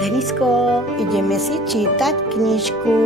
Denisko, ideme si čítať knižku.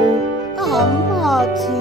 Aha, máci.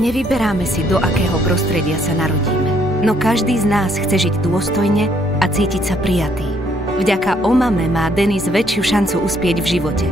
Nevyberáme si, do akého prostredia sa narodíme, no každý z nás chce žiť dôstojne a cítiť sa prijatý. Vďaka Omame má Denis väčšiu šancu uspieť v živote.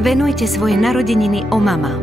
Venujte svoje narodeniny Omamám.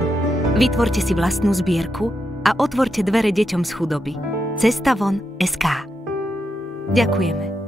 Vytvorte si vlastnú zbierku a otvorte dvere deťom z chudoby. Cestavon.sk. Ďakujeme.